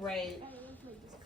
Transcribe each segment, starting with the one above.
Grade,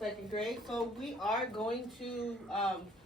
second grade. So we are going to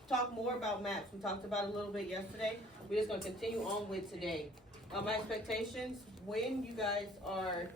talk more about maps. We talked about it a little bit yesterday. We're just going to continue on with today. My expectations when you guys are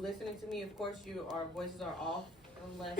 listening to me, of course, our voices are off unless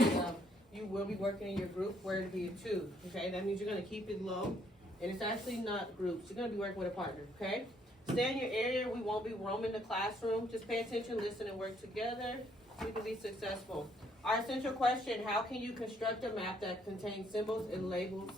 you will be working in your group where it'll be a two. Okay, that means you're going to keep it low, and it's actually not groups. You're going to be working with a partner. Okay, stay in your area. We won't be roaming the classroom. Just pay attention, listen, and work together. We can be successful. Our essential question, how can you construct a map that contains symbols, labels,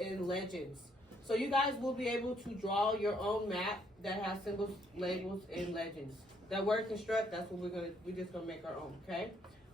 and legends? So you guys will be able to draw your own map that has symbols, labels, and legends. That word construct, that's what we're just gonna make our own, okay?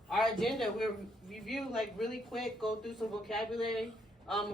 Our agenda, we'll review like really quick, go through some vocabulary.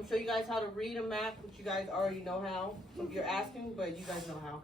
Show you guys how to read a map, which you guys already know how. So you're asking, but you guys know how.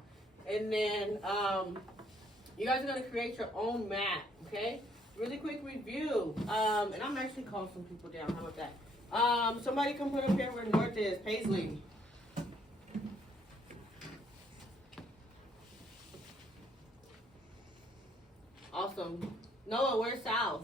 And then you guys are gonna create your own map, okay? Really quick review. And I'm actually calling some people down. How about that? Somebody come put up here where north is. Paisley. Awesome. Noah, where's south?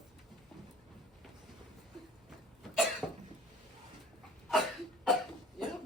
Yep.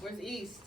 Where's east?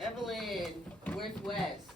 Evelyn, where's west?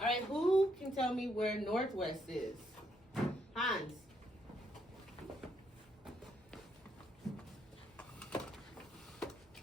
All right, who can tell me where northwest is? Hans.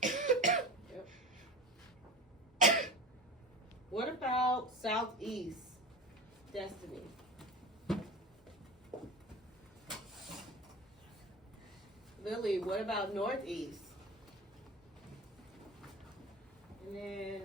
Yep. What about southeast? Destiny. Lily, what about northeast? And then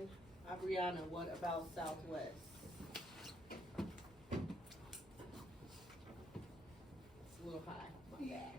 Abriana, what about southwest? It's a little high. My bad.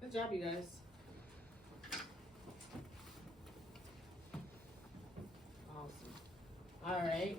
Good job, you guys. Awesome. All right.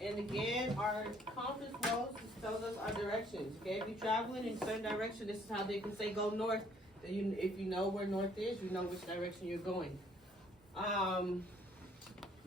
And again, our compass rose just tells us our directions. Okay, if you're traveling in a certain direction, this is how they can say go north. If you know where north is, you know which direction you're going.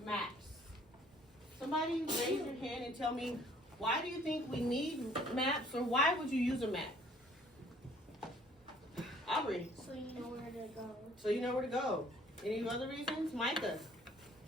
Maps. Somebody raise your hand and tell me, why do you think we need maps, or why would you use a map? Aubrey. So you know where to go. So you know where to go. Any other reasons? Micah.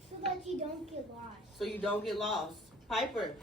So that you don't get lost. So you don't get lost. Piper.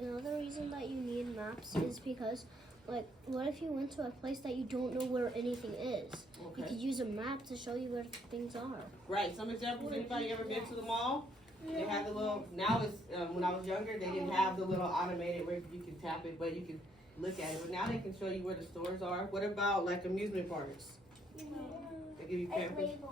Another reason that you need maps is because, like, what if you went to a place that you don't know where anything is? Okay. You could use a map to show you where things are. Right. Some examples. Anybody ever been to the mall? They had the little. Now it's when I was younger, they didn't have the little automated where you can tap it, but you can look at it. But now they can show you where the stores are. What about like amusement parks? They give you pamphlets.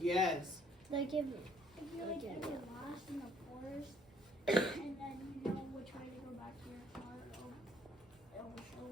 Yes. They give. If you like get lost in the forest, and then you know which way to go back to your car, it'll show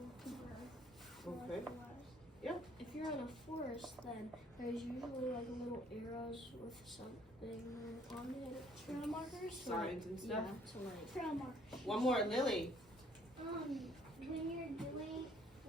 where Okay. it was. Yep. If you're in a forest, then there's usually like little arrows with something on it. Trail markers. Signs and stuff. Yeah, so like. Trail markers. One more, Lily.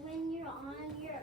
When you're on your,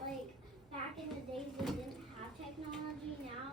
like back in the days they didn't have technology. Now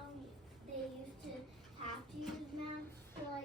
they used to have to use maps for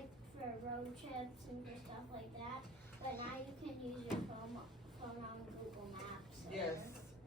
road trips and for stuff like that. But now you can use your phone on Google Maps. Yes.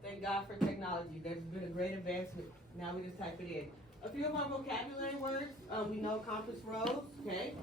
Thank God for technology. There's been a great advancement. Now we just type it in. A few of our vocabulary words. We know compass rose. Okay.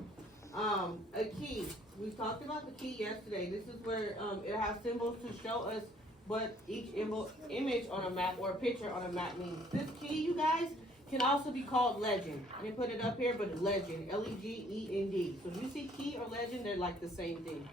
A key. We talked about the key yesterday. This is where it has symbols to show us what each image on a map or a picture on a map means. This key, you guys, can also be called legend. I didn't put it up here, but legend. Legend. So if you see key or legend, they're like the same thing.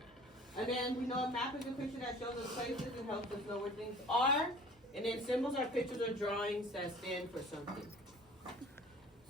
And then we know a map is a picture that shows us places and helps us know where things are. And then symbols are pictures or drawings that stand for something.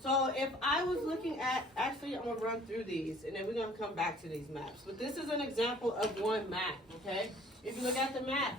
So if I was looking at, actually I'm gonna run through these and then we're gonna come back to these maps. But this is an example of one map, okay? If you look at the map,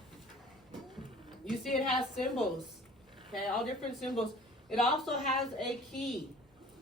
you see it has symbols, okay? All different symbols. It also has a key.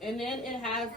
And then it has,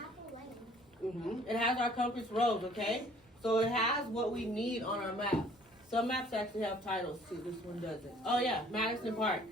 it has our compass rose, okay? So it has what we need on our map. Some maps actually have titles too. This one doesn't. Oh yeah, Madison Park.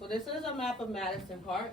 So this is a map of Madison Park.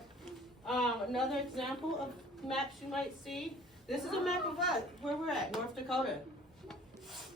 Another example of maps you might see. This is a map of us, where we're at, North Dakota.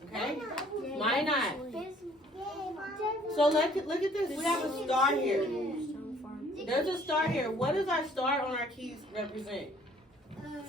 Okay? Minot. So look at this. We have a star here. There's a star here. What does our star on our keys represent?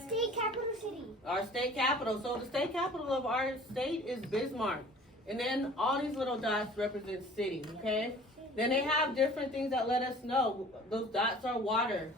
State capital city. Our state capital. So the state capital of our state is Bismarck. And then all these little dots represent city, okay? Then they have different things that let us know. Those dots are water.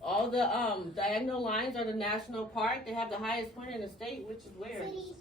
All the diagonal lines are the national park. They have the highest point in the state, which is where? City,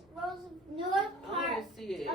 North I Park. want to see it. It's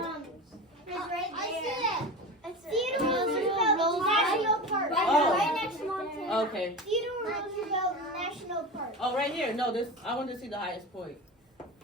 right there. I see it. It's Theodore Roosevelt National Park. Oh. Right next to Montana. Okay. Theodore Roosevelt National Park. Oh, right here. No, this. I want to see the highest point.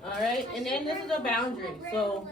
All right, and then this is a boundary. So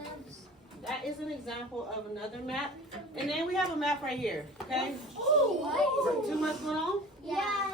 that is an example of another map. And then we have a map right here. Okay. Too much going on? Yeah.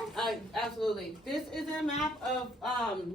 Absolutely. This is a map of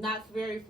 Knott's Berry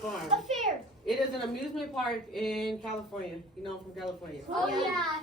Farm. A fair. It is an amusement park in California. You know, I'm from California. Oh yeah.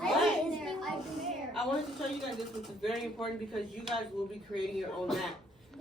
I've been there. I wanted to show you guys this, which is very important because you guys will be creating your own map.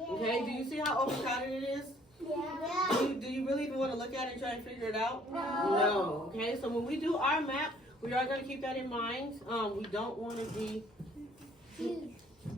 Okay? Do you see how overcrowded it is? Yeah. Do you really even want to look at it and try and figure it out? No. No. Okay? So when we do our map, we are going to keep that in mind. We don't want to be,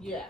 yeah,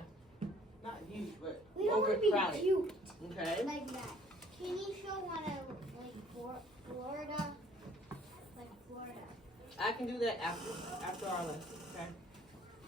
not huge, but We don't want to be overcrowded. cute Okay? like that. Can you show one of Florida? Like Florida. I can do that after our lesson. Okay?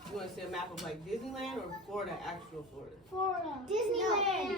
You want to see a map of like Disneyland or Florida, actual Florida? Florida. Disneyland.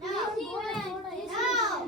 No.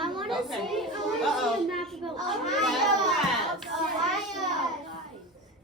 I want to Okay. see. Uh-oh. a map about Ohio.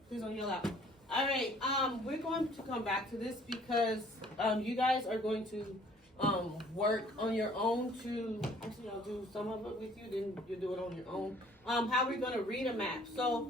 Please don't yell out. All right, we're going to come back to this because you guys are going to work on your own to, actually I'll do some of it with you, then you do it on your own. How we're going to read a map. So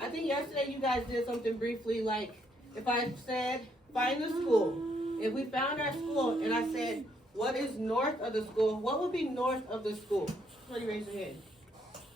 I think yesterday you guys did something briefly like if I said find the school. If we found our school and I said what is north of the school, what would be north of the school? Somebody raise your hand.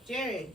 Jared.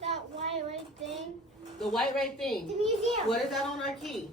That white thing. The white right thing. The museum. What is that on our key?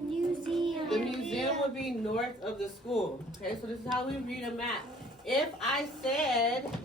Museum. The museum would be north of the school. Okay, so this is how we read a map. If I said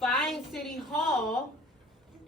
find City Hall,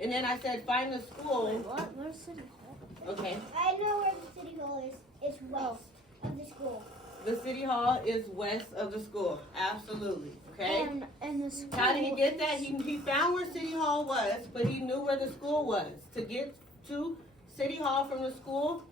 and then I said find the school. What? Where's City Hall? Okay. I know where the City Hall is. It's west of the school. The City Hall is west of the school. Absolutely. Okay. And the school. How did he get that? He found where City Hall was, but he knew where the school was. To get to City Hall from the school,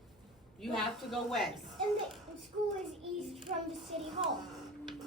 you have to go west. And the school is east from the City Hall.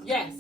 Yes.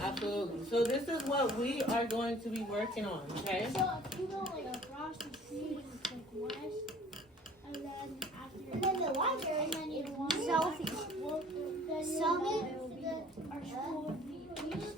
Absolutely. So this is what we are going to be working on, okay? So if you go like across the street, it's like west, and then after and then the library, and then you want southeast. Summit, our school would be east.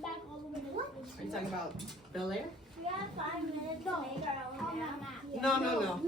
Back all the way to Are you talking about Bel Air? We have 5 minutes to make our own map. No.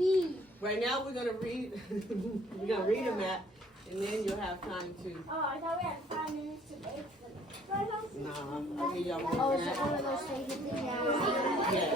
Right now we're gonna read. We're gonna read a map, and then you'll have time to. Oh, I thought we had 5 minutes to make them. Nah, I'll give y'all more Oh, than is it that. one of those things you think now? Yes.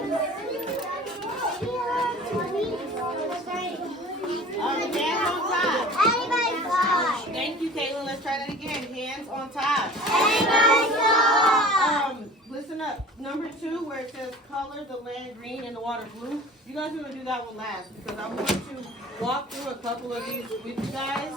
Hands on top. Everybody fly. Thank you, Caitlin. Let's try that again. Hands on top. Everybody fly. Listen up. Number 2, where it says color the land green and the water blue. You guys are gonna do that one last because I want to walk through a couple of these with you guys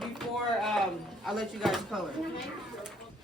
before I let you guys color. Okay?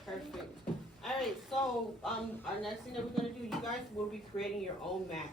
Perfect. All right. So our next thing that we're gonna do, you guys will be creating your own map.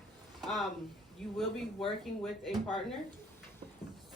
You will be working with a partner.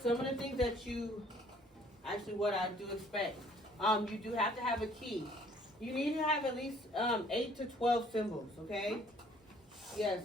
Some of the things that you, actually what I do expect, you do have to have a key. You need to have at least 8 to 12 symbols, okay? Yes.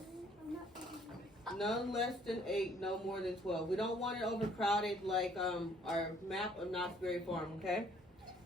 None less than 8, no more than 12. We don't want it overcrowded like our map of Knott's Berry Farm, okay?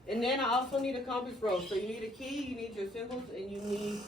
And then I also need a compass rose. So you need a key, you need your symbols, and you need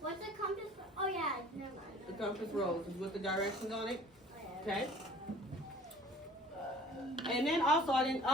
What's the compass? Oh yeah, never mind. the compass rose with the directions on it, okay? And then also I didn't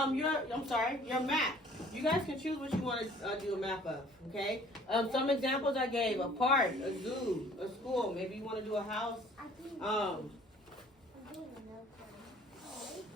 your map. You guys can choose what you want to do a map of, okay? Some examples I gave: a park, a zoo, a school. Maybe you want to do a house.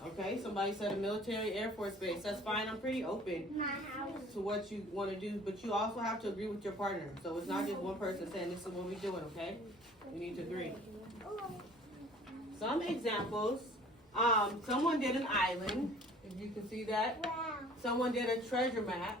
Okay, somebody said a military Air Force base. That's fine. I'm pretty open My house. to what you want to do, but you also have to agree with your partner. So it's not just one person saying this is what we're doing, okay? You need to agree. Some examples. Someone did an island, if you can see that. Wow. Someone did a treasure map.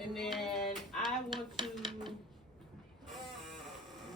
And then I want to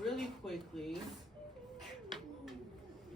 really quickly,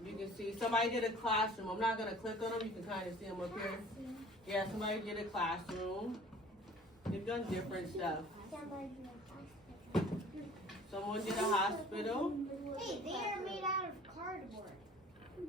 you can see somebody did a classroom. I'm not going to click on them. You can kind of see them up here. Yeah, somebody did a classroom. They've done different stuff. Someone did a hospital. Hey, they are made out of cardboard.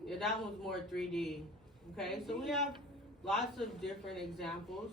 Yeah, that one's more 3D. Okay, so we have lots of different examples.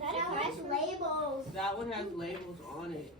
That has labels. That one has labels on it.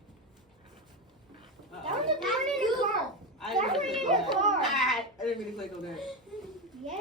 That was a car. I didn't That's mean to a click on real that. car. Ah, I didn't mean to click on that. Yeah.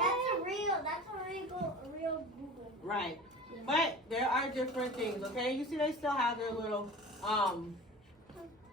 That's a real Google. Right. But there are different things, okay? You see they still have their little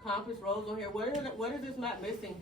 compass rose on here. What is this map missing?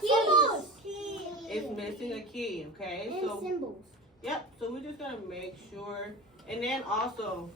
Symbols. It's missing a key, okay? And So symbols. yep, so we're just gonna make sure. And then also,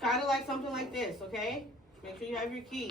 kind of like something like this, okay? Make sure you have your key.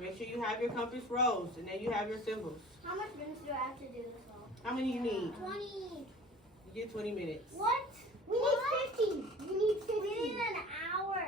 Make sure you have your compass rose, and then you have your symbols. How much minutes do I have to do this all? How many you need? 20. You get 20 minutes. What? We need 50. We need 50. We need an hour.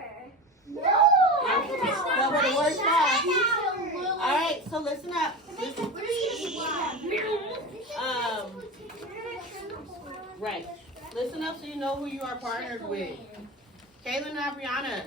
No. How can I start But work fast? All All right, so listen up. Right. Listen up so you know who you are partnered with. Kaylin and Brianna.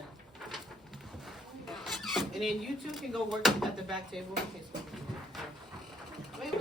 And then you two can go work at the back table. Wait,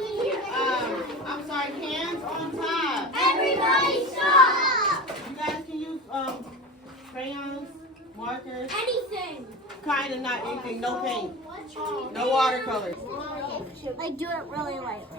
I'm sorry, hands on top. Everybody stop. You guys can use crayons, markers, Anything. kind of not anything, no paint, no watercolors. Like do it really lightly.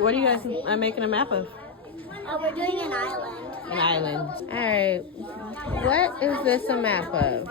What are you guys making a map of? Oh, we're doing an island. An island. All right. What is this a map of?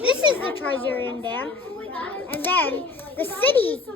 This is the Trizerian Dam, and then the city is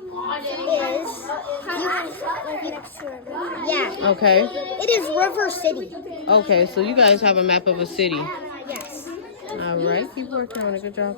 yeah. Okay. It is River City. Okay, so you guys have a map of a city. Yes. All right. Keep working on it. Good job.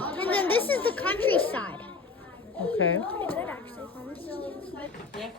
And then this is the countryside. Okay. Pretty good actually. Yeah.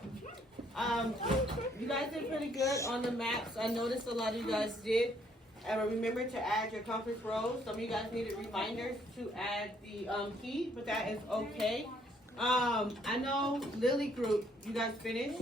You guys did pretty good on the maps. I noticed a lot of you guys did. And remember to add your compass rose. Some of you guys needed reminders to add the key, but that is okay. I know Lily Group, you guys finished?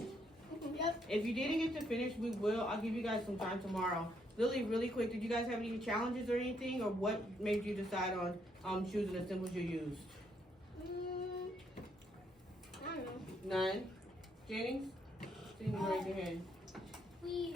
Yep. If you didn't get to finish, I'll give you guys some time tomorrow. Lily, really quick, did you guys have any challenges or anything? Or what made you decide on choosing the symbols you used? I don't know. None? Jennings? See you raise your hand. We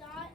thought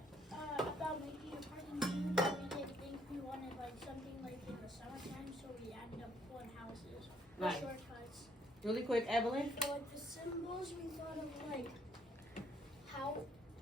about making a parking zoo, but we didn't think we wanted like something like in the summertime, so we ended up pulling houses or Nice. shortcuts. Really quick, Evelyn? For like the symbols, we thought of like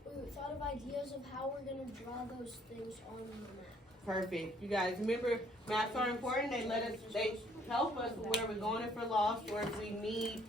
we thought of ideas of how we're gonna draw those things on the map. Perfect. You guys remember maps are important. They help us where we're going if we're lost or if we need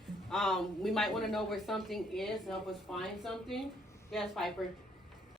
we might want to know where something is, help us find something. Yes, Piper.